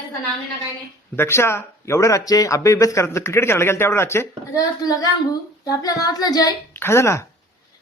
त्याचं नाव नाही ना काय नाही. दक्षा एवढे रातचे अभ्यास करत क्रिकेट खेळायला गेला तेवढे रातचे अरे तुला काय सांगू ते आपल्या गावातलं जय काय झाला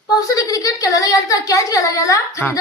पावसाने क्रिकेट खेळायला गेला तर कॅच घ्यायला गेला खाली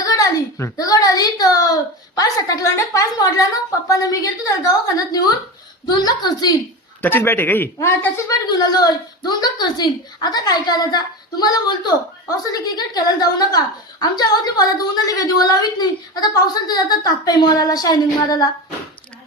दगड आली तर पाय सटकला पायच मोडला ना. पप्पाने मी गेलो त्याला दवाखान्यात नेऊन 2 लाख खर्च येईल. त्याचीच बॅट आहे काही हा त्याचीच बॅट घेऊन आलोय 2 लाख खर्च येईल. आता काय करायचा तुम्हाला बोलतो पावसाने क्रिकेट खेळायला जाऊ नका. आमच्या गावातली पोरं उन्हाळी कधी ओलावीत नाही. आता पावसाला जातात तात्पाई मारायला शायनिंग मारायला.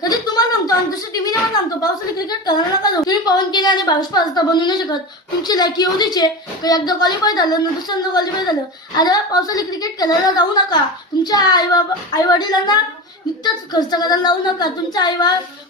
कधी तुम्हाला सांगतो आणि दुसरी टीव्ही पण सांगतो पावसाला क्रिकेट खेळायला नका जाऊ. तुम्ही पवन केले आणि 22 पास्ता बनवू नाही शकत. तुमची लायकी एवढीच आहे की एकदा क्वालिफाय झालं ना दुसऱ्यांदा क्वालिफाय झालं. अरे पावसाला क्रिकेट खेळायला जाऊ नका. तुमच्या आई वडिलांना नुकतंच खर्च करायला लावू नका. तुमच्या आई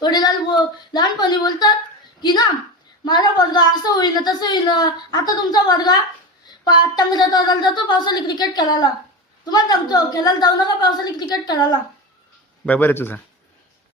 वडिलांना लहानपणी बोलतात की ना माझा वर्ग असं होईल तसं होईल. आता तुमचा वर्ग टांग जातो पावसाला क्रिकेट खेळायला. तुम्हाला सांगतो खेळायला जाऊ नका पावसाला क्रिकेट खेळायला. बरोबर आहे तुझं.